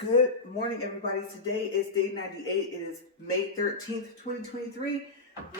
Good morning, everybody. Today is day 98. It is May 13th, 2023.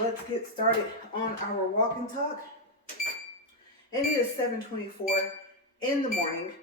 Let's get started on our walk and talk. And it is 7:24 in the morning.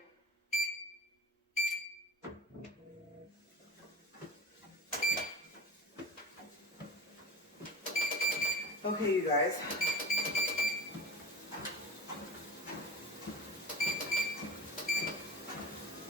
Okay, you guys.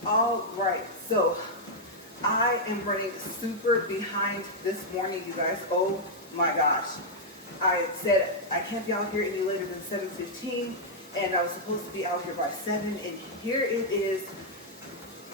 All right, so I am running super behind this morning, you guys. Oh my gosh. I said I can't be out here any later than 7:15, and I was supposed to be out here by 7, and here it is.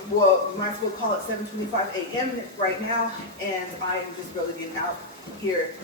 Well, you might as well call it 7:25 a.m. right now, and I am just barely getting out here.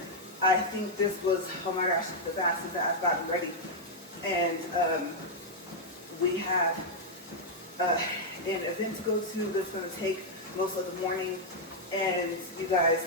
I think this was, oh my gosh, the fastest that I've gotten ready. And we have an event to go to that's going to take most of the morning. And you guys,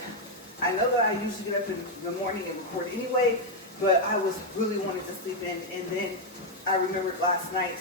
I know that I usually get up in the morning and record anyway, but I was really wanting to sleep in. And then I remembered last night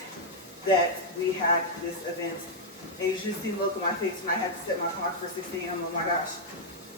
that we had this event. And you should see the look on my face when I had to set my clock for 6 a.m. Oh my gosh.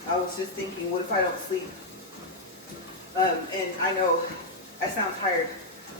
I was just thinking, what if I don't sleep? And I know I sound tired.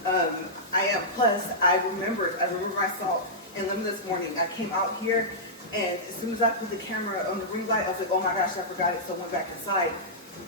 I am. Plus, I remembered my salt and lemon this morning. I came out here, and as soon as I put the camera on the ring light, I was like, oh my gosh, I forgot it, so I went back inside.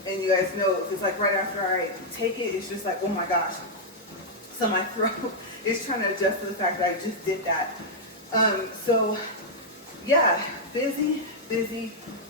And you guys know, it's like right after I take it, it's just like, oh my gosh. So my throat is trying to adjust to the fact that I just did that. So yeah, busy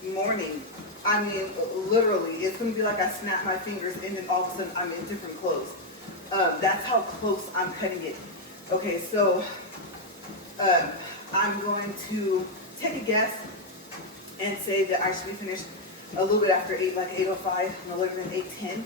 morning. I mean, literally, it's going to be like I snap my fingers and then all of a sudden I'm in different clothes. That's how close I'm cutting it. Okay, so I'm going to take a guess and say that I should be finished a little bit after 8, like 8:05, no later than 8:10.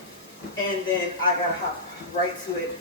And then I got to hop right to it.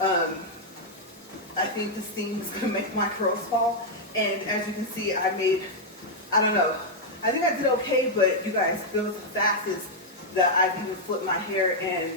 I think the steam is going to make my curls fall. And as you can see, I don't know. I think I did okay, but you guys, it was the fastest that I've even flipped my hair, and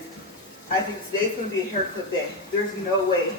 I think today's going to be a hair clip day. There's no way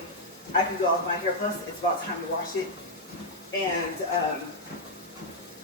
I can go off my hair. Plus, it's about time to wash it. And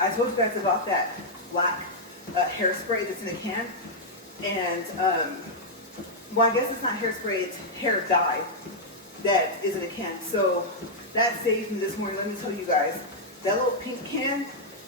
I told you guys about that black hairspray that's in a can. And, well, I guess it's not hairspray, it's hair dye that is in a can. So that saved me this morning. Let me tell you guys, that little pink can,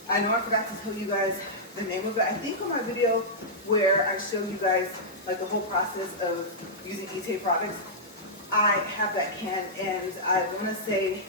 I know I forgot to tell you guys the name of it. I think on my video where I show you guys like the whole process of using Ite products, I have that can, and I want to say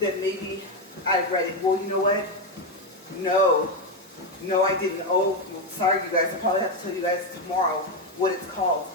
that maybe I read it. Well, you know what? No, I didn't. Oh, sorry you guys. I probably have to tell you guys tomorrow what it's called.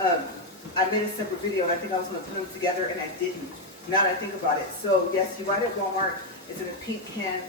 I made a separate video, and I think I was going to put them together, and I didn't. Now that I think about it. So yes, you buy it at Walmart. It's in a pink can,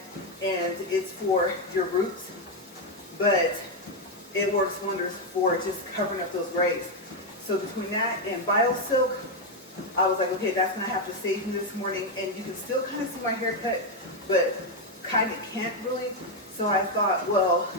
and it's for your roots, but it works wonders for just covering up those grays. So between that and BioSilk, I was like, okay, that's gonna have to save me this morning. And you can still kind of see my haircut, but kind of can't really. So I thought, well,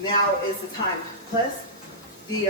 now is the time. Plus, the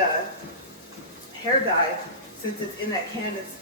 hair dye, since it's in that can, it's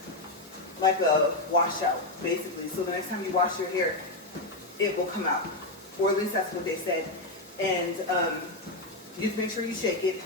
like a washout, basically. So the next time you wash your hair, it will come out, or at least that's what they said. And you just make sure you shake it.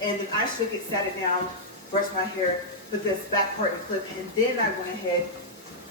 And then I shook it, sat it down, brushed my hair, put this back part in clip, and then I went ahead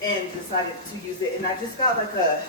and decided to use it. And I just got like a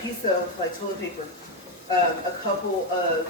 piece of like toilet paper, a couple of,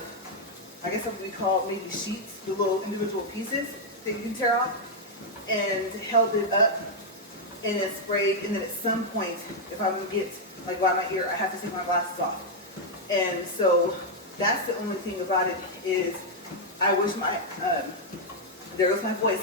I guess what we call maybe sheets, the little individual pieces that you can tear off, and held it up and then sprayed. And then at some point, if I'm gonna get like by my ear, I have to take my glasses off. And so that's the only thing about it is I wish my, there goes my voice.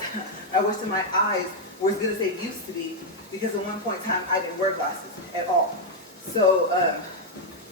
I wish that my eyes were as good as they used to be, because at one point in time I didn't wear glasses at all. So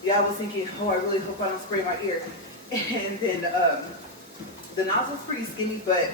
yeah, I was thinking, oh, I really hope I don't spray my ear. And then the nozzle's pretty skinny, but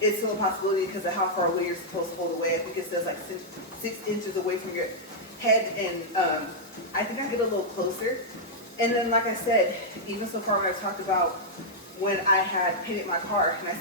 it's still a possibility because of how far away you're supposed to hold away. I think it says like 6 inches away from your head, and I think I get a little closer. And then, like I said, even so far when I talked about when I had painted my car and I,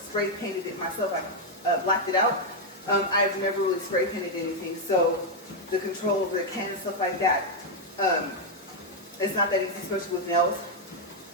spray painted it myself, I blacked it out. I've never really spray painted anything, so the control over the can and stuff like that, It's not that easy, especially with nails.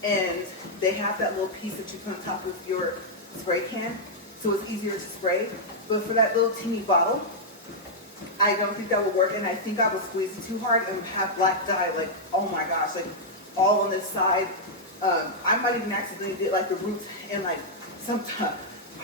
And they have that little piece that you put on top of your spray can, so it's easier to spray. But for that little teeny bottle, I don't think that will work, and I think I was squeezing too hard and have black dye, like, oh my gosh, like all on this side. I might even accidentally get like the roots and like some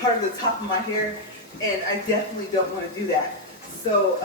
part of the top of my hair, and I definitely don't want to do that. So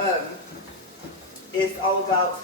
it's all about,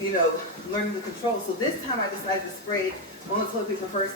you know, learning the control. So this time I decided to spray on the toilet paper first,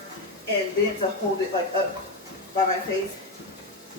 and then to hold it like up by my face.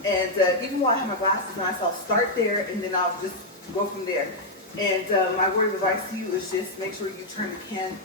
And even while I have my glasses on, I'll start there, and then I'll just go from there. And my word of advice to you is just make sure you turn the can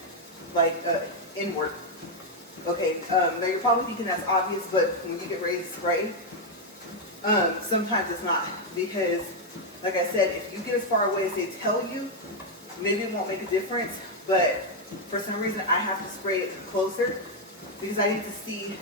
like inward. Okay, now you're probably thinking that's obvious, but when you get ready to spray, sometimes it's not. Because, like I said, if you get as far away as they tell you, maybe it won't make a difference, but for some reason I have to spray it closer because I need to see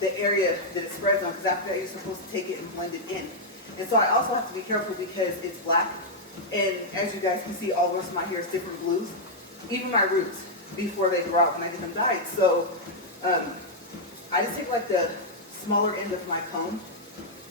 the area that it spreads on, because after that you're supposed to take it and blend it in. And so I also have to be careful because it's black, and as you guys can see, all the rest of my hair is different blues, even my roots, before they grow out when I get them dyed. So I just take like the smaller end of my comb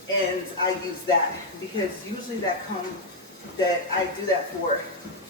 and I use that, because usually that comb that I do that for,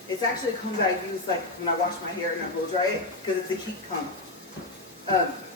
it's actually a comb that I use like when I wash my hair and I blow dry it, because it's a heat comb,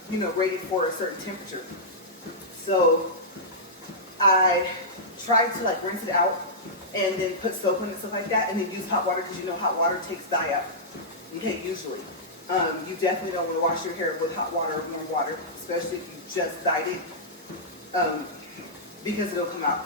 you know, rated for a certain temperature. So I try to like rinse it out and then put soap in it, stuff like that, and then use hot water, because you know hot water takes dye out. Okay, usually. You definitely don't want to wash your hair with hot water or warm water, especially if you just dyed it, because it'll come out.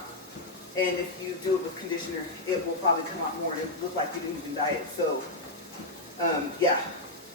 And if you do it with conditioner, it will probably come out more and it'll look like you didn't even dye it. So, yeah,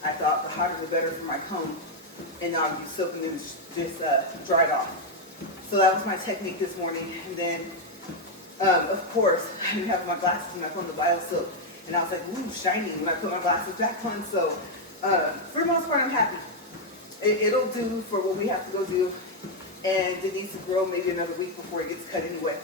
I thought the hotter the better for my comb, and now I'll use soap and then just dry it off. So that was my technique this morning. And then, of course, I didn't have my glasses when I put on the bio soap, and I was like, ooh, shiny when I put my glasses back on. So for the most part, I'm happy. It'll do for what we have to go do, and it needs to grow maybe another week before it gets cut anyway.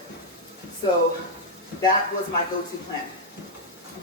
So that was my go-to plan.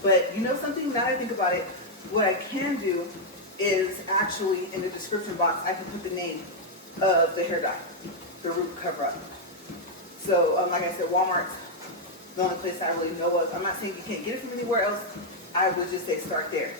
But you know something, now that I think about it, what I can do is actually in the description box, I can put the name of the hair dye, the root cover-up. So like I said, Walmart's the only place I really know of. I'm not saying you can't get it from anywhere else. I would just say start there.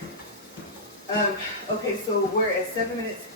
Okay, so we're at 7 minutes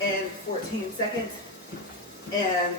and 14 seconds. And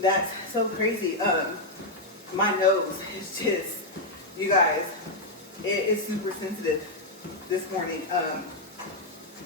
that's so crazy. My nose is just, you guys, it is super sensitive this morning.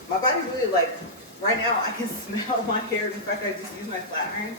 My body's really like, right now I can smell my hair. In fact, I just used my flat iron.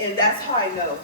And that's how I know,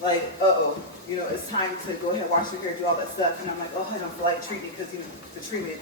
like, uh-oh, you know, it's time to go ahead, wash your hair, do all that stuff. And I'm like, oh, I don't feel like treating it, because, you know, the treatment,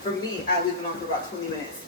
for me, I leave it on for about 20 minutes.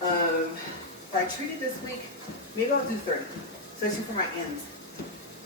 If I treat it this week, maybe I'll do 30, especially for my ends.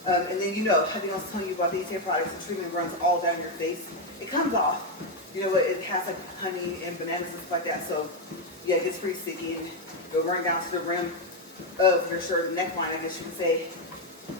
And then, you know, I think I was telling you about these hair products, the treatment runs all down your face. It comes off, you know, it has like honey and bananas and stuff like that. So, yeah, it gets pretty sticky, and it'll run down to the rim of your shirt, neckline, I guess you can say.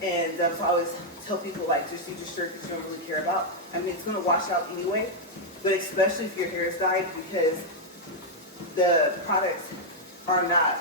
And so I always tell people, like, just use your shirt that you don't really care about. I mean, it's going to wash out anyway, but especially if your hair is dyed, because the products are not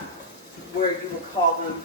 where you would call them,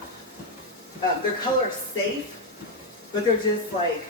they're color safe, but they're just like,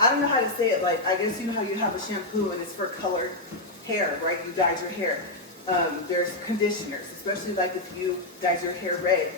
I don't know how to say it. Like, I guess you know how you have a shampoo and it's for colored hair, right? You dyed your hair. There's conditioners, especially like if you dyed your hair red.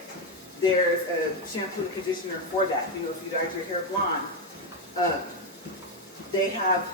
There's a shampoo and conditioner for that. You know, if you dyed your hair blonde, they have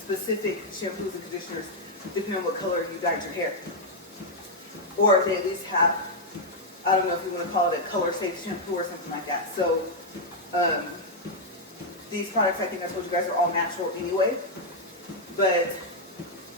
specific shampoos and conditioners depending on what color you dyed your hair. Or they at least have, I don't know if you want to call it a color safe shampoo or something like that. So these products, I think I told you guys, are all natural anyway. But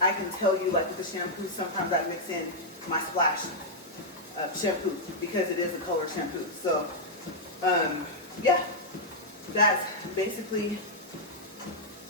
I can tell you, like with the shampoo, sometimes I mix in my splash shampoo, because it is a color shampoo. So yeah, that's basically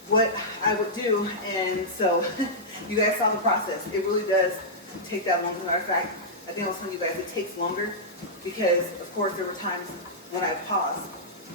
what I would do. And so you guys saw the process. It really does take that long. As a matter of fact, I think I was telling you guys it takes longer, because of course there were times when I paused,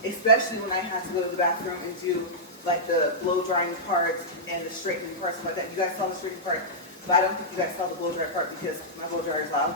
especially when I had to go to the bathroom and do like the blow drying part and the straightening part, stuff like that. You guys saw the straightening part. but I don't think you guys saw the blow dry part because my blow dryer is loud.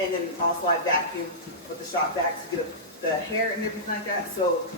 And then also I vacuum with the shop vac to get the hair and everything like that. So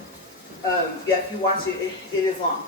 yeah, if you watch it, it is long.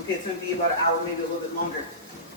Okay, it's gonna be about an hour, maybe a little bit longer.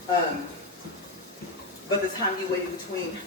But the time you wait in between,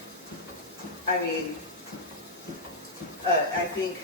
I mean, I think,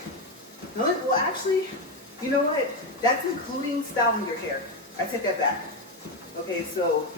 well actually, you know what? That's including styling your hair. I take that back. Okay, so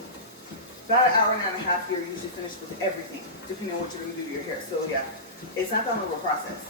about an hour and a half, you're usually finished with everything, depending on what you're gonna do to your hair. So yeah, it's not that long of a process.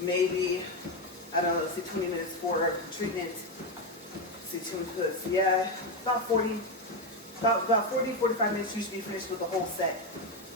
Maybe, I don't know, let's say 20 minutes for treatment. See, 2 minutes, yeah, about 40, 45 minutes you should be finished with the whole set.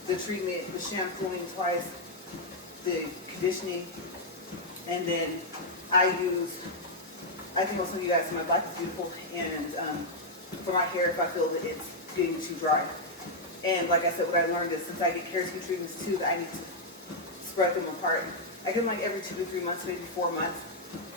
The treatment, the shampooing twice, the conditioning, and then I think most of you guys, my black is beautiful, and for my hair, if I feel that it's getting too dry. And like I said, what I learned is since I get hair skin treatments too, that I need to spread them apart. I get them like every 2 to 3 months, maybe 4 months.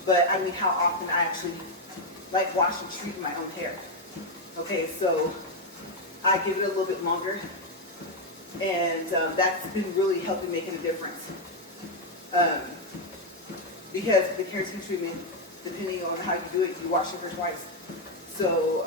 But I mean how often I actually like wash and treat my own hair. Okay, so I give it a little bit longer, and that's been really helping making a difference. Because the keratin treatment, depending on how you do it, you wash your hair twice. So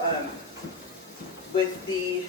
with the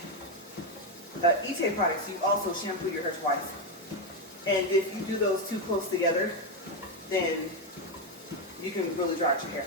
ETA products, you also shampoo your hair twice. And if you do those two close together, then you can really dry out your hair.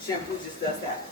Shampoo just does that.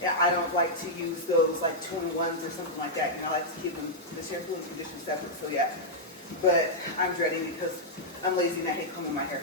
Yeah, I don't like to use those like 2-in-1s or something like that. You know, I like to keep them, the shampoo and conditioner separate. So yeah, but I'm dreading because I'm lazy and I hate combing my hair,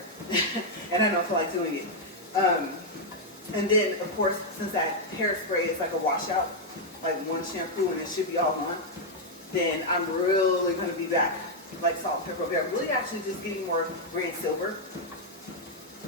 and I don't feel like doing it. And then of course, since that hairspray is like a washout, like one shampoo and it should be all one, then I'm really going to be back like salt and pepper. Okay, I'm really actually just getting more gray and silver.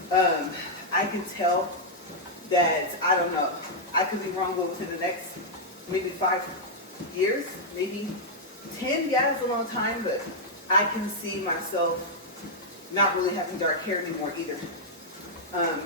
I can tell that, I don't know, I could be wrong, but within the next maybe 5 years, maybe 10, yeah, it's a long time, but I can see myself not really having dark hair anymore either.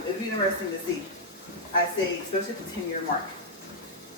It'd be interesting to see. I say, especially at the 10-year mark,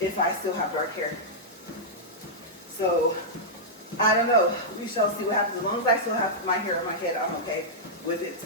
if I still have dark hair. So, I don't know. We shall see what happens. As long as I still have my hair on my head, I'm okay with it.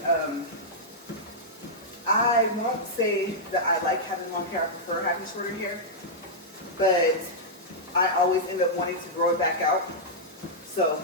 I won't say that I like having long hair. I prefer having shorter hair. But I always end up wanting to grow it back out. So,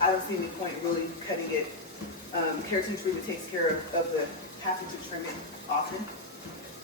I don't see any point really cutting it. Keratin treatment takes care of the having to trim it often.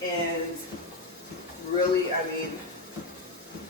And really, I mean,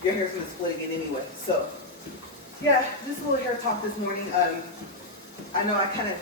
your hair's going to split again anyway. So, yeah, just a little hair talk this morning. I know I kind of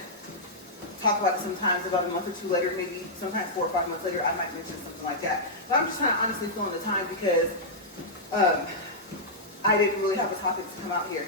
talk about it sometimes, about a month or two later, maybe sometimes 4 or 5 months later, I might mention something like that. But I'm just kind of honestly feeling the time because I didn't really have a topic to come out here.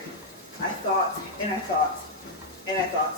I thought, and I thought, and I thought,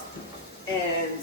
and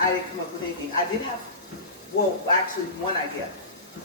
I didn't come up with anything. I did have, well, actually one idea.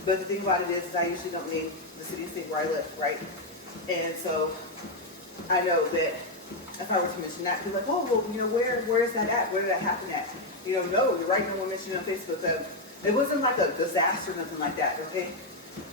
But the thing about it is I usually don't name the city and state where I live, right? And so I know that if I were to mention that, people are like, oh, well, you know, where is that at? Where did that happen at? You know, no, you're right, no one mentioned it on Facebook. It wasn't like a disaster or nothing like that, okay?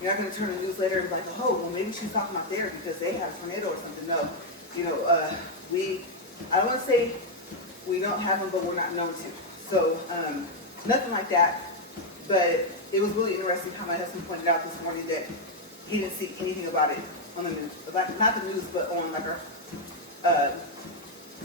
You're not going to turn the newsletter and be like, oh, well, maybe she's talking about there because they have a tornado or something. No, you know, I don't want to say we don't have them, but we're not known to. So nothing like that. But it was really interesting how my husband pointed out this morning that he didn't see anything about it on the news. Not the news, but on like our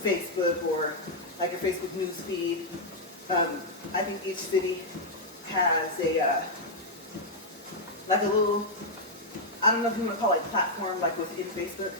Facebook or like a Facebook news feed. I think each city has a like a little, I don't know if you want to call it platform, like within Facebook.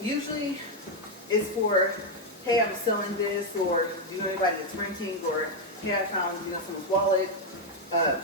Usually it's for, hey, I'm selling this, or do you know anybody that's renting, or hey, I found, you know, someone's wallet,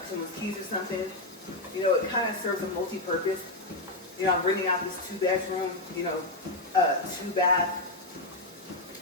someone's keys or something. You know, it kind of serves a multi-purpose. You know, I'm renting out this 2-bedroom, you know, 2-bath,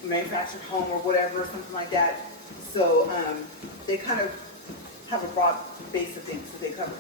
manufactured home or whatever, something like that. So they kind of have a broad base of things that they cover.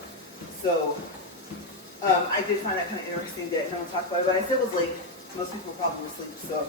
So I did find that kind of interesting that no one talked about it, but I said it was late. Most people were probably asleep. So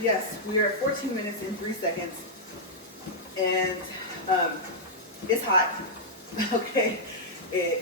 yes, we are at 14 minutes and 3 seconds, and it's hot. Okay, It,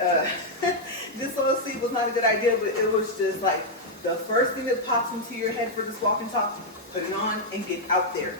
just so asleep was not a good idea, but it was just like the first thing that pops into your head for this walk and talk, put it on and get out there.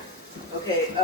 Okay,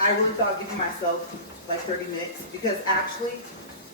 I really thought of giving myself like 30 minutes because actually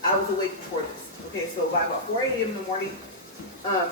I was awake before this. Okay, so by about 4 a.m. in the morning,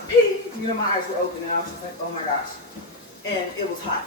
ping, you know, my eyes were open and I was just like, oh my gosh. And it was hot.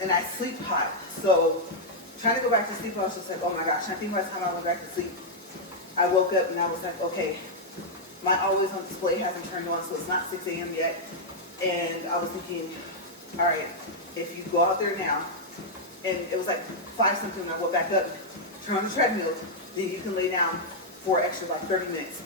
And I sleep hot. So trying to go back to sleep, I was just like, oh my gosh. And I think by the time I went back to sleep, I woke up and I was like, okay, my always on display hasn't turned on, so it's not 6 a.m. yet. And I was thinking, all right, if you go out there now, and it was like 5 something when I went back up, turn on the treadmill, then you can lay down for an extra like 30 minutes.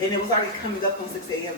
And it was already coming up on 6 a.m.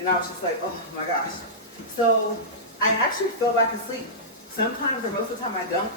And I was just like, oh my gosh. So I actually fell back asleep. Sometimes or most of the time I don't.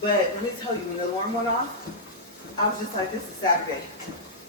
But let me tell you, when the alarm went off, I was just like, this is Saturday.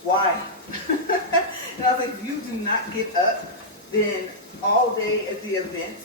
Why? And I was like, if you do not get up, then all day at the event,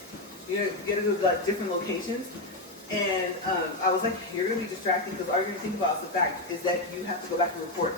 you get to go to like different locations. And I was like, you're going to be distracted because all you're going to think about is the fact is that you have to go back and record.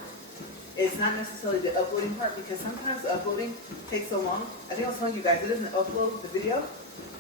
It's not necessarily the uploading part because sometimes the uploading takes so long. I think I was telling you guys, it doesn't upload the video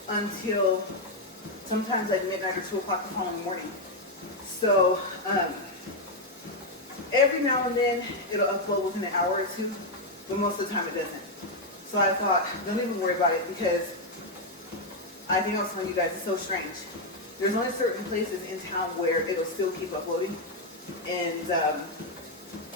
until sometimes like midnight or 2 o'clock the following morning. So every now and then it'll upload within an hour or two, but most of the time it doesn't. So I thought, don't even worry about it because I think I was telling you guys, it's so strange. There's only certain places in town where it'll still keep uploading. And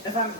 if I'm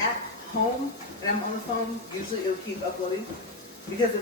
at home and I'm on the phone, usually it'll keep uploading. Because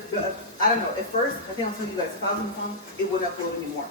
I don't know, at first, I think I was telling you guys, if I was on the phone, it wouldn't upload anymore.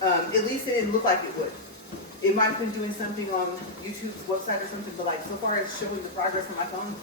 At least it didn't look like it would. It might have been doing something on YouTube's website or something, but like so far as showing the progress on my phone,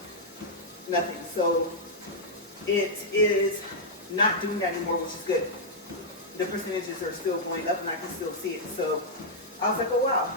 nothing. So it is not doing that anymore, which is good. The percentages are still going up and I can still see it. So I was like, oh wow.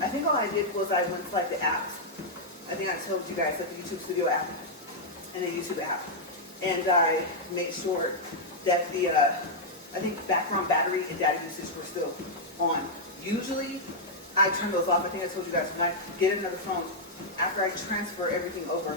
I think all I did was I went to like the apps. I think I told you guys, like the YouTube Studio app and the YouTube app. And I made sure that the, I think background battery and data usage were still on. Usually I turn those off. I think I told you guys when I get another phone, after I transfer everything over,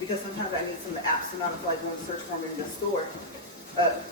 because sometimes I need some of the apps to not have like going to search for them in the store,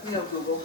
you know, Google.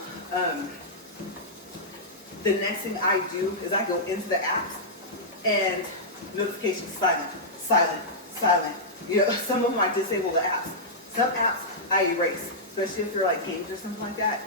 The next thing I do is I go into the apps and notifications silent, silent, silent. You know, some of them I disable the apps. Some apps I erase, especially if they're like games or something like that.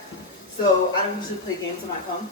So I don't usually play games on my phone.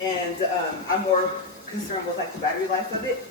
And I'm more concerned with like the battery life of it.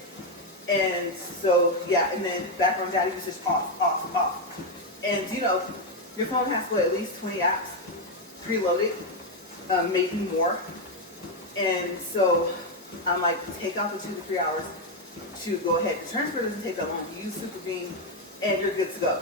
And so, yeah, and then background data usage off, off, off. And you know, your phone has what, at least 20 apps preloaded, maybe more. And so I'm like, take out the 2 to 3 hours to go ahead. The transfer doesn't take that long. You use SuperBeam and you're good to go.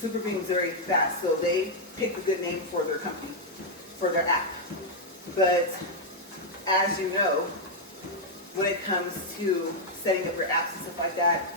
SuperBeam is very fast, so they picked a good name for their company, for their app. But as you know, when it comes to setting up your apps and stuff like that,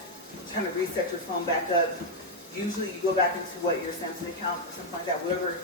trying to reset your phone back up, usually you go back into what, your Samsung account or something like that, whatever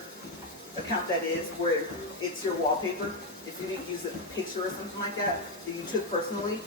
account that is, where it's your wallpaper. If you didn't use a picture or something like that you took personally.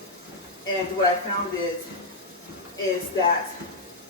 And what I found is that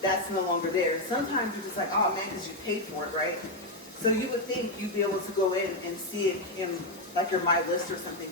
that's no longer there. Sometimes you're just like, oh man, because you paid for it, right? So you would think you'd be able to go in and see it in like your My List or something,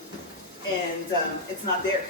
and it's not there.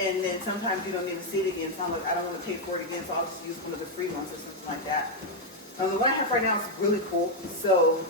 And then sometimes you don't even see it again. So I'm like, I don't want to pay for it again, so I'll just use one of the free ones or something like that. The one I have right now is really cool, so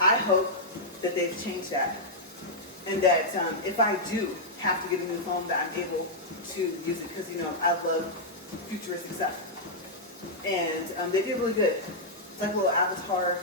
I hope that they've changed that. And that if I do have to get a new phone, that I'm able to use it, because you know, I love futuristic stuff. And they did really good. It's like a little avatar,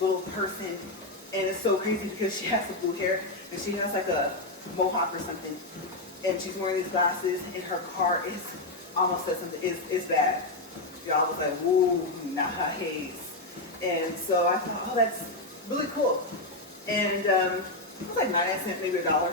little person, and it's so crazy because she has the blue hair, and she has like a mohawk or something, and she's wearing these glasses, and her car is almost said something, is bad. Y'all was like, woo, nice. And so I thought, oh, that's really cool. And it was like 99 cents, maybe $1.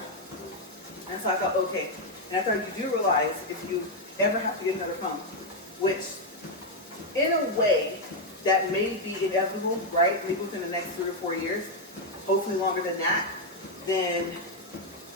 And so I thought, okay. And I thought, you do realize if you ever have to get another phone, which in a way that may be inevitable, right? Maybe within the next 3 or 4 years, hopefully longer than that, then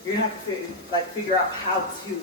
you're gonna have to figure out how to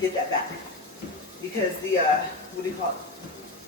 get that back. because the, what do you call it?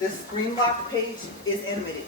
The screen lock page is animated.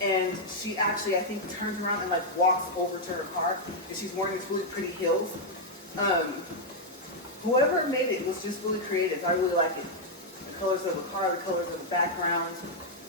And she actually, I think, turns around and like walks over to her car, and she's wearing these really pretty heels. Whoever made it was just really creative. I really like it. The colors of the car, the colors of the background,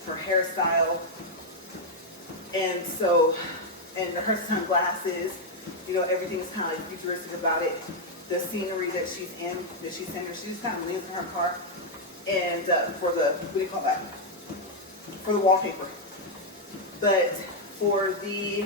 her hairstyle, and so, and her sunglasses. You know, everything's kind of like futuristic about it. The scenery that she's in, that she's in, she just kind of leans in her car, and for the, what do you call that? For the wallpaper. But for the,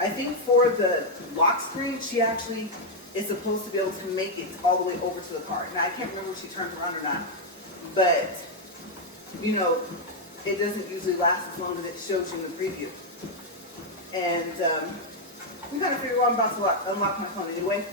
I think for the lock screen, she actually is supposed to be able to make it all the way over to the car. Now, I can't remember if she turns around or not, but, you know, it doesn't usually last as long as it shows you in the preview. And we kind of figured, well, I'm about to unlock my phone anyway.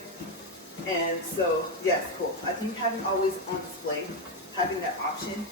And so, yes, cool. I think having always on display, having that option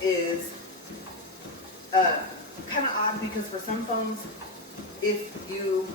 is kind of odd, because for some phones, if you,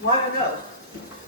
well, I don't know.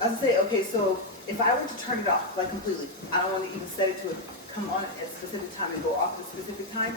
I was gonna say, okay, so if I were to turn it off, like completely, I don't want to even set it to come on at a specific time and go off at a specific time,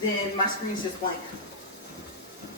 then my screen's just blank.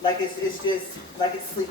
Like it's just, like it's sleep.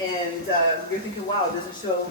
And you're thinking, wow, it doesn't show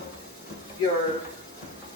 your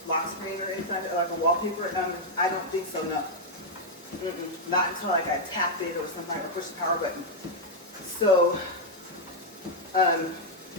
lock screen or anything like that, like a wallpaper? I don't think so, no. Not until like I tap it or something, or push the power button. So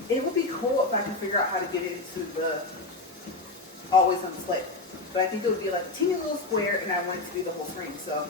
it would be cool if I could figure out how to get it into the always on display. But I think it would be like a teeny little square, and I want it to be the whole screen. So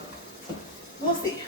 we'll see.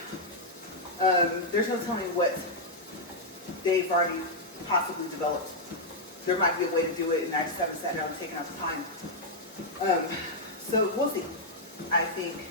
There's no telling what they've already possibly developed. There might be a way to do it, and I just haven't sat down and taken out the time. So we'll see. I think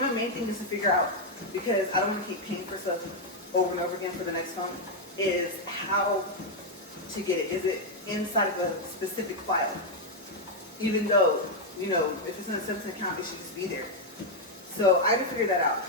my main thing is to figure out, because I don't want to keep paying for stuff over and over again for the next phone, is how to get it. Is it inside of a specific file? Even though, you know, if it's in a Simpson account, it should just be there. So I can figure that out.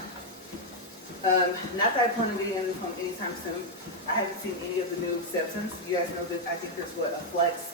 Not that I plan on getting a new phone anytime soon. I haven't seen any of the new Simpsons. You guys know that I think there's a Flex.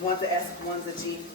One's a S, one's a G.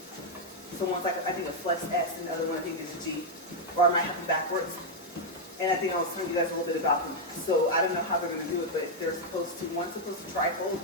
So one's like, I think a Flex S, and the other one I think is a G. Or I might have them backwards. And I think I was telling you guys a little bit about them. So I don't know how they're going to do it, but one's supposed to tri-fold,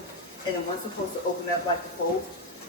and then one's supposed to open up like the fold,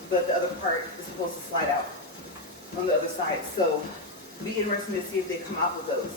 but the other part is supposed to slide out on the other side. So it'd be interesting to see if they come out with those.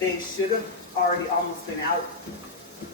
They should have already almost been out.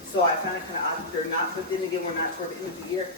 So I found it kind of odd that they're not, but then again, we're not toward the end of the year.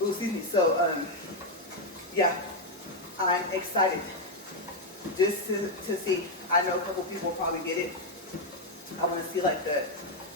Oh, excuse me. So, yeah, I'm excited just to see. I know a couple people will probably get it. I want to see like the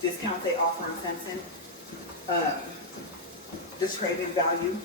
discounts they offer on Samsung, the trade-in value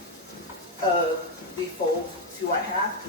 of the Fold 2 I have.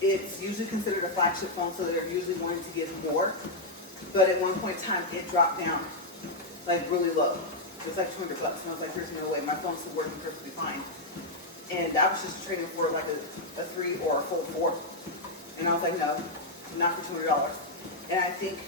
It's usually considered a flagship phone, so they're usually wanting to give more. But at one point in time, it dropped down like really low. It was like $200, and I was like, there's no way, my phone's still working perfectly fine. And I was just trading for like a 3 or a Fold 4. And I was like, no, not for $200. And I think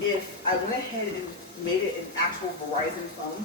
if I went ahead and made it an actual Verizon phone,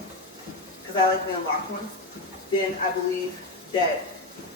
because I like the unlocked ones, then I believe that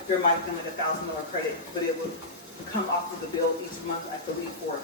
there might have been like $1,000 credit, but it would come off of the bill each month, I believe, for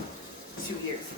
2 years.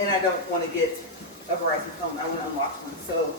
And I don't want to get a Verizon phone. I want to unlock one. So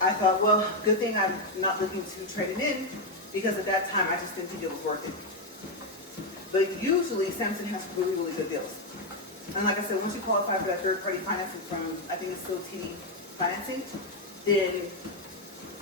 I thought, well, good thing I'm not looking to trade it in, because at that time I just didn't think it was worth it. But usually Samsung has really, really good deals. And like I said, once you qualify for that third-party financing from, I think it's still TD financing, then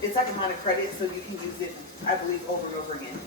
it's like a line of credit, so you can use it, I believe, over and over again.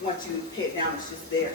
Once you pay it down, it's just there.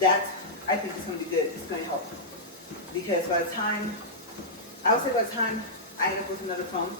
That, I think, is going to be good. It's going to help. Because by the time, I would say by the time I end up with another phone,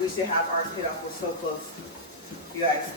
we should have ours paid off. We're so close. You guys,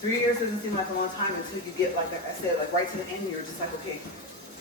3 years doesn't seem like a long time until you get, like I said, like right to the end, you're just like, okay,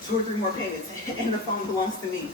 2 or 3 more payments, and the phone belongs to me,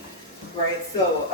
right? So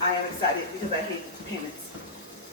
I am excited, because I hate payments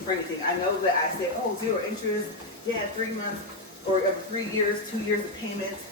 for anything. I know that I say, oh, 0 interest, yeah, 3 months, or every 3 years, 2 years of payments.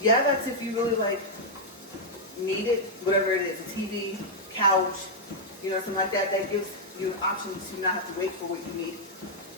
Yeah, that's if you really like need it, whatever it is, a TV, couch, you know, something like that, that gives you an option to not have to wait for what you need.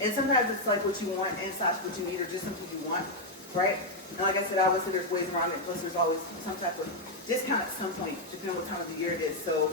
And sometimes it's like what you want and slash what you need, or just something you want, right? And like I said, I always say there's ways around it, plus there's always some type of discount at some point, depending on what time of the year it is. So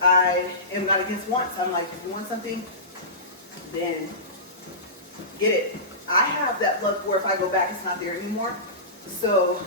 I am not against wants. I'm like, if you want something, then get it. I have that luck where if I go back, it's not there anymore. So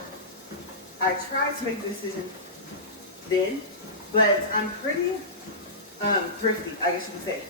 I tried to make the decision then, but I'm pretty thrifty, I guess you could say.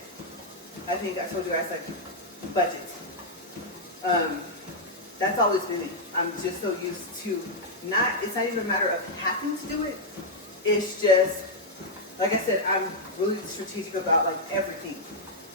I think I told you guys, like, budget. That's always been me. I'm just so used to it's not even a matter of having to do it. It's just, like I said, I'm really strategic about like everything,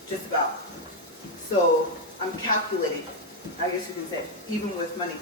just about. So I'm calculating, I guess you can say, even with money.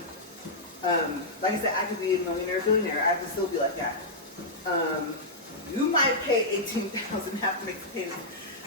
Like I said, I could be a millionaire or billionaire. I could still be like that. You might pay $18,000 and have to make the payments,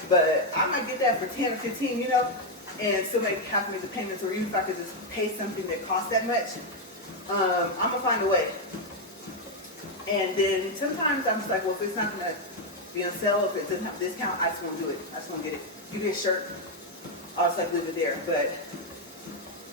but I might get that for 10 or 15, you know, and still have to make the payments. Or even if I could just pay something that costs that much, I'm gonna find a way. And then sometimes I'm just like, well, if it's not gonna be on sale, if it doesn't have a discount, I just won't do it. I just won't get it. You get a shirt, I'll just like leave it there. But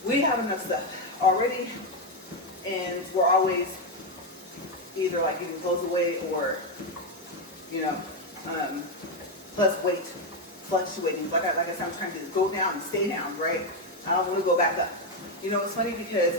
we have enough stuff already, and we're always either like giving clothes away or, you know, plus weight fluctuating. Like I said, I'm trying to go down and stay down, right? I don't want to go back up. You know, it's funny because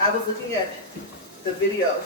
I was looking at the video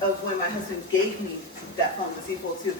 of when my husband gave me that phone, the C Fold 2,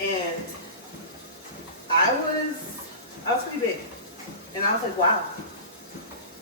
and I was pretty big, and I was like, wow.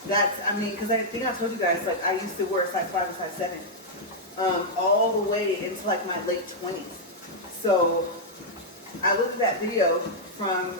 That's, I mean, because I think I told you guys, like, I used to wear a size 5 and size 7 all the way into like my late 20s. So I looked at that video from,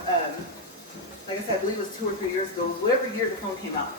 like I said, I believe it was 2 or 3 years ago, whatever year the phone came out.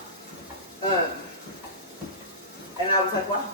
And I was like, wow,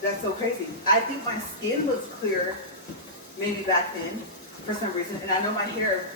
that's so crazy. I think my skin was clearer maybe back then for some reason. And I know my hair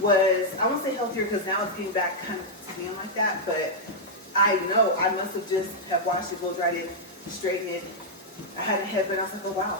was, I won't say healthier because now it's getting back kind of to being like that, but I know I must have just have washed it, blow dried it, straightened it. I had a headband. I was like, oh wow,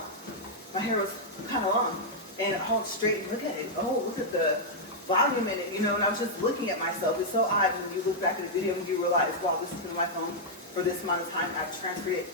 my hair was kind of long, and all straight. And look at it. Oh, look at the volume in it, you know. And I was just looking at myself. It's so odd when you look back at the video and you realize, wow, this has been on my phone for this amount of time. I've transferred it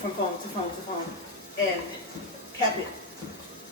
from phone to phone to phone, and kept it.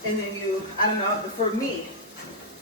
And then I don't know, but for me.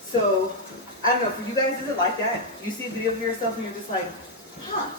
So, I don't know, for you guys, is it like that? You see a video of yourself and you're just like, huh.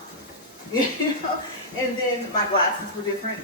You know? And then my glasses were different.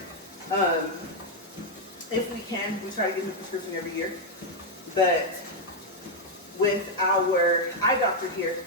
If we can, we try to get a prescription every year. But with our eye doctor here,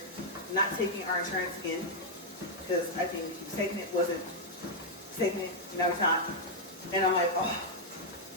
not taking our insurance again, because I think he was taking it, wasn't taking it, no time. And I'm like, oh,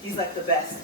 he's like the best.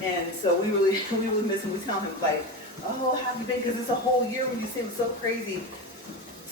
And so we really miss him. We tell him like, oh, how have you been? Because it's a whole year when you seem so crazy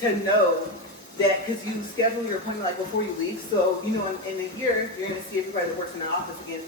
to know that, because you schedule your appointment like before you leave. So, you know, in a year, you're going to see everybody that works in the office again.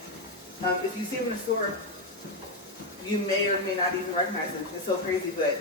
If you see him in the store, you may or may not even recognize him. It's so crazy, but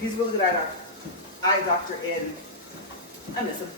he's a really good eye doctor, and I miss him.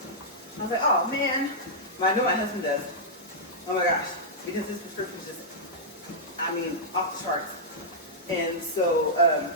I was like, oh man, I know my husband does. Oh my gosh, because his prescription is just, I mean, off the charts. And so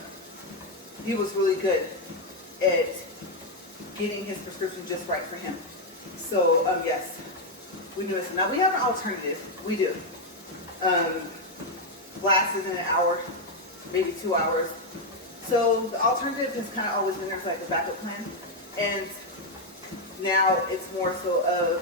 he was really good at getting his prescription just right for him. So yes, we do this. Now we have an alternative. We do. Glasses in an hour, maybe 2 hours. So the alternative has kind of always been there for like a backup plan. And now it's more so of,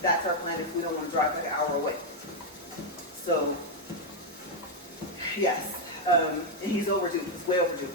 that's our plan if we don't want to drive like an hour away. So yes. And he's overdue. He's way overdue.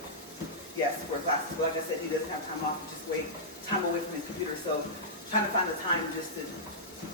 Yes, for classes. But like I said, he doesn't have time off. He just time away from his computer. So trying to find the time just to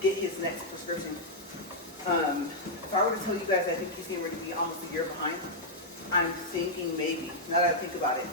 get his next prescription. If I were to tell you guys, I think he's getting ready to be almost a year behind. I'm thinking maybe. Now that I think about it.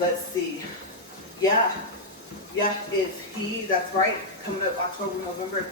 Let's see. Yeah, if that's right. Coming up October, November,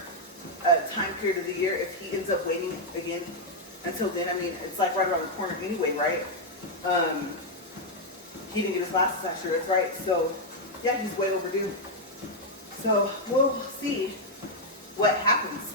time period of the year, if he ends up waiting again until then, I mean, it's like right around the corner anyway, right? He didn't get his glasses, I'm sure it's right. So, yeah, he's way overdue. So, we'll see what happens.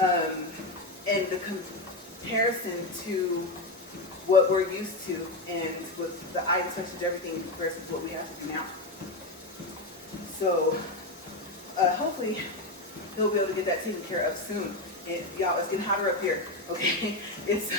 And the comparison to what we're used to and with the eye inspection, everything in comparison to what we have to do now. So hopefully he'll be able to get that taken care of soon. Y'all, it's getting hotter up here, okay? It's,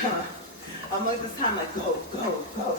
I'm like this time, like, go, go, go.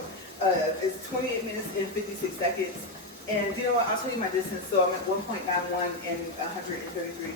It's 28 minutes and 56 seconds. And you know what, I'll tell you my distance. So I'm at 1.91 and 133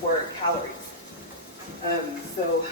for calories. So,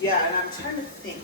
yeah, and I'm trying to think.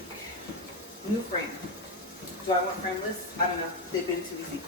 New frame. Do I want frameless? I don't know. They've been too easy.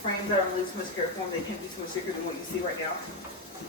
Frames that are really too much care for them, they can't be too much thicker than what you see right now,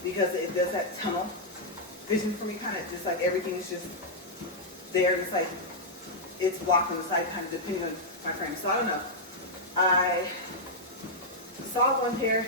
because it does that tunnel vision for me, kind of just like everything's just there. It's like it's blocked on the side, kind of depending on my frame. So I don't know. I saw one pair,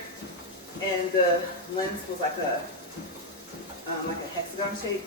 and the lens was like a hexagon shape.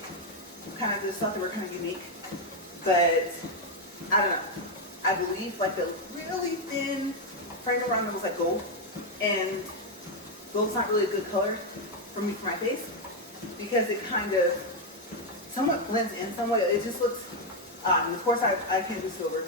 Kind of just thought they were kind of unique, but I don't know. I believe like the really thin frame around it was like gold, and gold's not really a good color for me for my face because it kind of somewhat blends in somewhat. It just looks odd. And of course I can't do silver,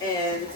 and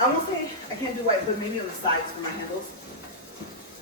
I won't say I can't do white, but maybe on the sides for my handles.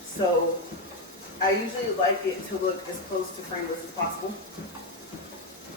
So I usually like it to look as close to frameless as possible.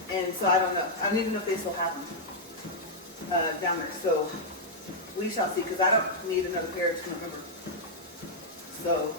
And so I don't know. I don't even know if they still have them down there. So we shall see, because I don't need another pair to November. So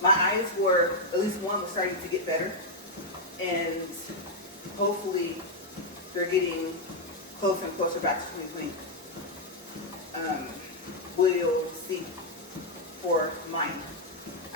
my eyes were, at least one was starting to get better. And hopefully they're getting closer and closer back to 2020. We'll see for mine.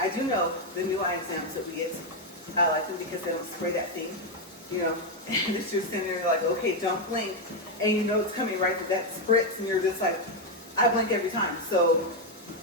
I do know the new eye exams that we get, I like them because they don't spray that thing, you know, and it's just sitting there like, okay, don't blink, and you know it's coming right to that spritz, and you're just like, I blink every time. So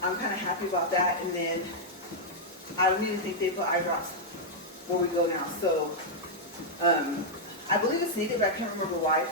I'm kind of happy about that. And then I don't even think they put eye drops where we go now. So I believe it's needed, but I can't remember why.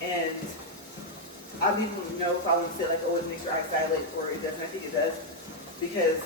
And I don't even know if I want to say like, oh, it makes your eyes dilate, or it doesn't. I think it does, because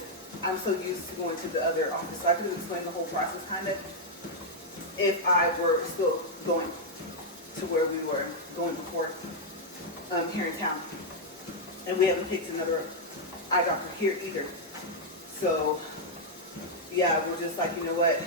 I'm so used to going to the other office. So I could have explained the whole process kind of if I were still going to where we were going before here in town. And we haven't picked another eye doctor here either. So yeah, we're just like, you know what?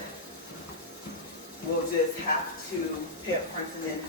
We'll just have to pay up front and then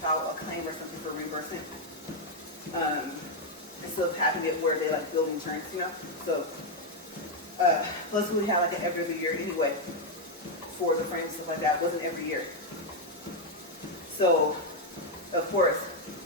file a claim or something for reimbursement. Instead of having it where they like build insurance, you know? So plus we had like an every other year anyway for the frames and stuff like that. It wasn't every year. So of course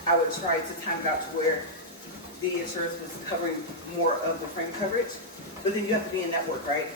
I would try to time it out to where the insurance was covering more of the frame coverage, but then you have to be in network, right?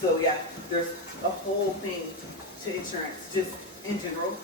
So yeah, there's a whole thing to insurance, just in general,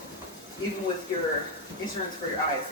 even with your insurance for your eyes.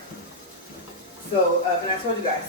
So, and I told you guys,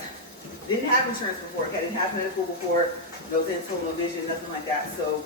didn't have insurance before, okay? I didn't have medical before, no dental, no vision, nothing like that. So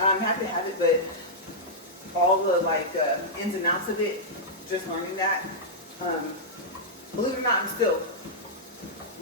I'm happy to have it, but all the like ins and outs of it, just learning that, believe it or not, I'm still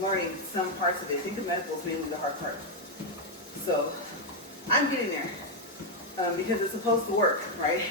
learning some parts of it. I think the medical is mainly the hard part. So I'm getting there because it's supposed to work, right?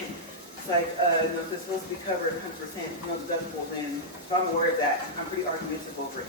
It's like, you know, if it's supposed to be covered 100%, no deductible, then if I'm aware of that, I'm pretty argumentative over it.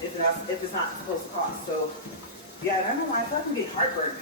If it's not supposed to cost. So yeah, and I don't know why I feel like I'm getting heartburn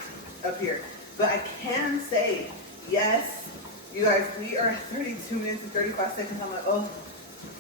up here. But I can say, yes, you guys, we are at 32 minutes and 35 seconds. I'm like, oh,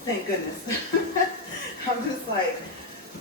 thank goodness. I'm just like,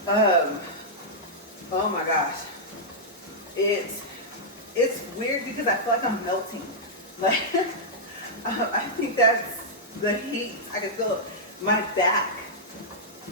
oh my gosh. It's weird because I feel like I'm melting. Like, I think that's the heat. I can feel my back.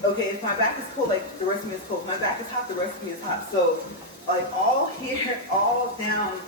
Okay, if my back is cold, like the rest of me is cold. If my back is hot, the rest of me is hot. So, like all here, all down,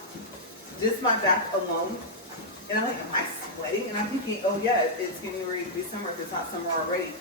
just my back alone. And I'm like, am I sweating? And I'm thinking, oh yeah, it's getting ready to be summer if it's not summer already.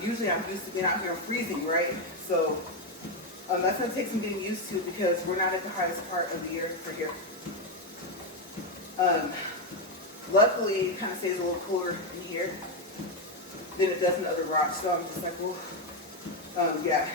Usually I'm used to being out here and freezing, right? So that's going to take some getting used to because we're not at the hottest part of the year for here. Luckily, it kind of stays a little cooler in here than it does in the other rocks. So I'm just like, well, Yeah,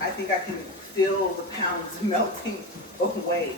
I think I can feel the pounds melting away.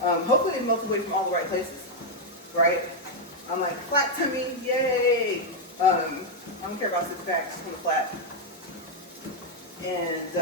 Hopefully it melts away from all the right places, right? I'm like, flat tummy, yay! I don't care about six pack, just want a flat. And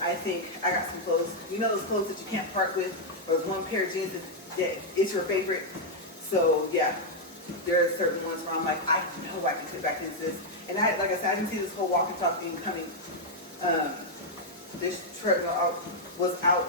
I think I got some clothes. You know those clothes that you can't part with, or there's one pair of jeans that it's your favorite. So yeah, there are certain ones where I'm like, I know I can fit back into this. And like I said, I didn't see this whole walk and talk thing coming. This treadmill was out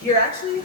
here actually.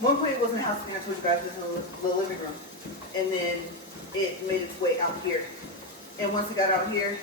One point it was in the house, and I told you guys it was in the living room. And then it made its way out here. And once it got out here,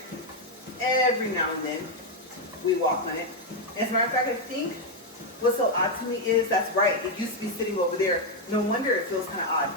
every now and then, we walk on it. As a matter of fact, I think what's so odd to me is, that's right, it used to be sitting over there. No wonder it feels kind of odd.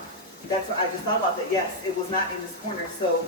That's what I just thought about that. Yes, it was not in this corner. So,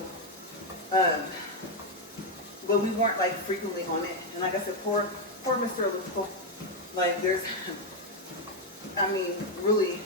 but we weren't like frequently on it. And like I said, poor Mr. Olympical. Like there's, I mean, really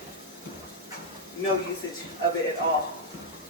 no usage of it at all.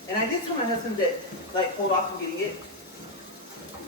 And I did tell my husband that, like, hold off on getting it.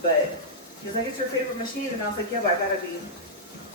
But he was like, it's your favorite machine. And I was like, yeah, but I gotta be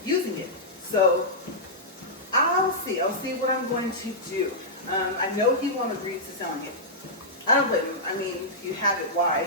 using it. So I'll see what I'm going to do. I know he won't agree to selling it. I don't blame him. I mean, if you have it, why?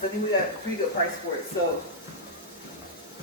So I think we got a pretty good price for it. So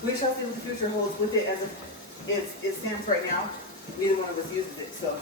we shall see what the future holds with it. As it stands right now, neither one of us uses it. So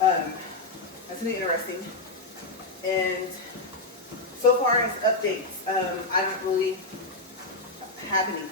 that's gonna be interesting. And so far as updates, I don't really have any.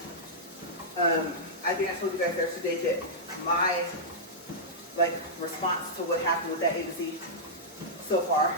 I think I told you guys yesterday that my response to what happened with that A to Z so far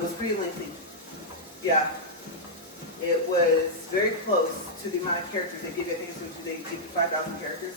was pretty lengthy. Yeah, it was very close to the amount of characters they give you. I think they give you 5,000 characters,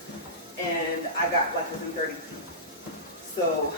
and I got like within 30. So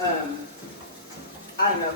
I don't know.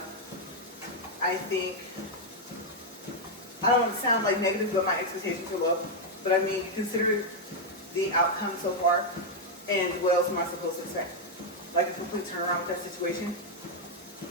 I think, I don't want to sound like negative, but my expectations were low. But I mean, consider the outcome so far, and what else am I supposed to expect? Like a complete turnaround with that situation?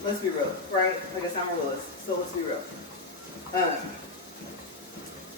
Let's be real, right? Like I said, I'm a realist, so let's be real.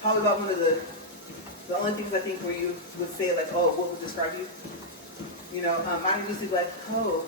Probably about one of the only things I think where you would say like, oh, what would describe you? You know, I usually be like, oh,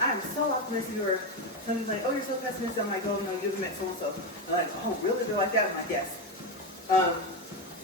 I'm so optimistic, or somebody's like, oh, you're so pessimistic. I'm like, oh, no, you've met so-and-so. I'm like, oh, really? They're like that? I'm like, yes.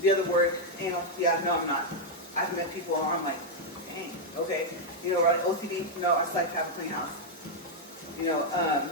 The other word, anal, yeah, no, I'm not. I've met people, I'm like, dang, okay. You know, right, OCD, no, I just like to have a clean house. You know,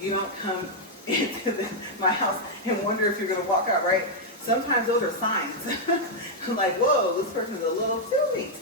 you don't come into my house and wonder if you're going to walk out, right? Sometimes those are signs. I'm like, whoa, this person's a little too neat.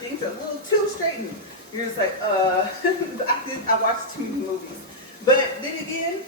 Things are a little too straightened. You're just like, I watched too many movies. But then again,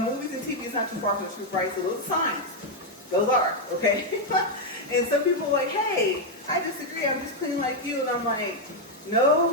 movies and TV is not too far from the truth, right? So those signs, those are, okay? And some people are like, hey, I disagree, I'm just clean like you. And I'm like, no,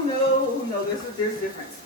there's a difference.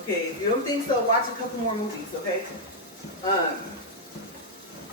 Okay, if you don't think so, watch a couple more movies, okay?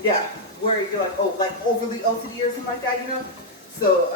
Yeah, where you're like, oh, like overly OCD or something like that, you know? So,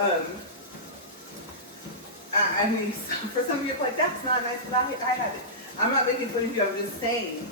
I mean, for some of you, like, that's not nice, but I have it. I'm not making fun of you, I'm just saying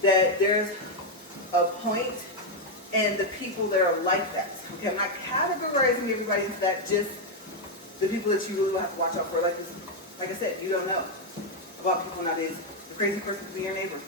that there's a point in the people that are like that. Okay, I'm not categorizing everybody into that, just the people that you really will have to watch out for. Like I said, you don't know about people nowadays. The crazy person could be your neighbor.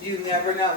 You never know.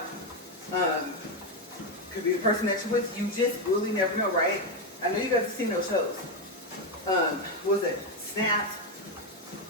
Could be the person that you're with. You just really never know, right? I know you guys have seen those shows. What was it? Snapped.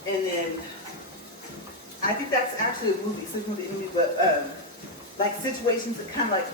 And then, I think that's actually a movie, Sleeping with the Enemy, but like situations that kind of like,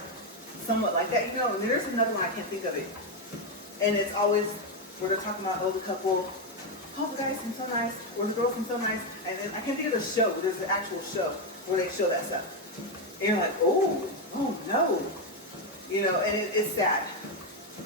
somewhat like that, you know. And there's another one, I can't think of it. And it's always, where they're talking about, oh, the couple, oh, the guy seems so nice, or the girl seems so nice. And then, I can't think of the show, but there's an actual show where they show that stuff. And you're like, oh no. You know, and it's sad.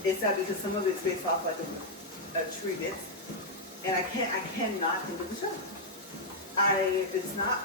It's sad because some of it's based off like a treatment. And I cannot think of the show. It's not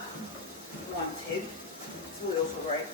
Wanted. It's a little show, right?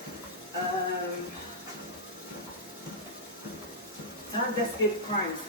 It's not Investigative Crimes.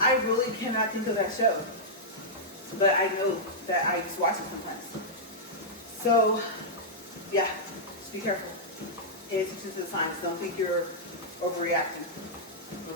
I really cannot think of that show. But I know that I used to watch it sometimes. So, yeah, just be careful. Pay attention to the signs. Don't think you're overreacting.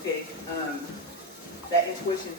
Okay, that intuition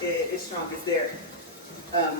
is strong. It's there.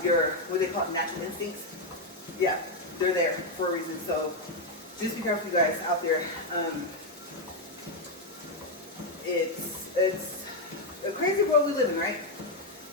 Your, what do they call it, natural instincts? Yeah, they're there for a reason. So just be careful, you guys out there. It's a crazy world we live in, right?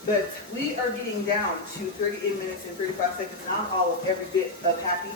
But we are getting down to 38 minutes and 35 seconds, and I'm all of every bit of happy.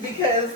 Because,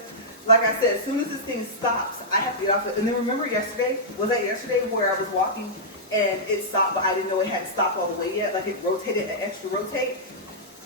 like I said, as soon as this thing stops, I have to get off it. And then remember yesterday, was that yesterday where I was walking and it stopped, but I didn't know it hadn't stopped all the way yet, like it rotated an extra rotate.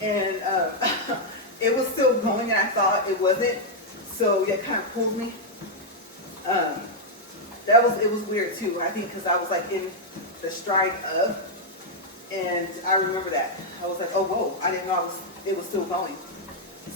And it was still going and I thought it wasn't. So yeah, it kind of pulled me. It was weird too, I think, because I was like in the stride of, and I remember that. I was like, oh, whoa, I didn't know it was still going.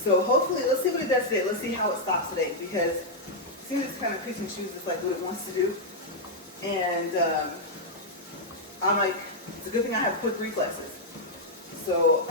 So hopefully, let's see what it does today. Let's see how it stops today, because it seems it's kind of creasing shoes is like what it wants to do. And I'm like, it's a good thing I have quick reflexes. So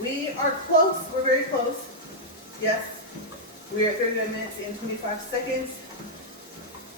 we are close. We're very close. Yes. We are at 39 minutes and 25 seconds.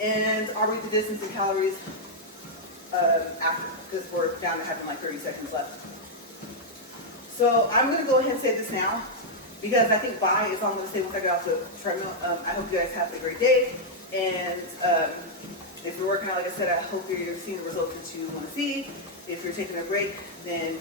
And I'll read the distance in calories after, because we're down to having like 30 seconds left. So I'm going to go ahead and say this now, because I think bye is all I'm going to say once I get off the treadmill. I hope you guys have a great day. And if you're working out, like I said, I hope you're seeing the results that you want to see. If you're taking a break, then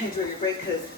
enjoy your break, because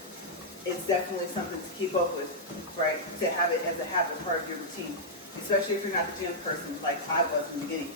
it's definitely something to keep up with, right? To have it as a habit, part of your routine. Especially if you're not the gym person like I was in the beginning.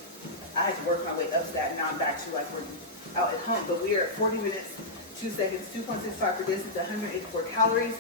I had to work my way up to that, and now I'm back to like working out at home. But we are at 40 minutes, 2 seconds, 2.65 per distance, 184 calories.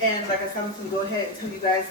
And like I said, I'm just going to go ahead and tell you guys,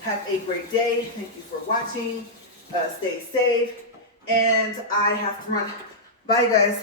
have a great day. Thank you for watching. Stay safe. And I have to run. Bye, guys.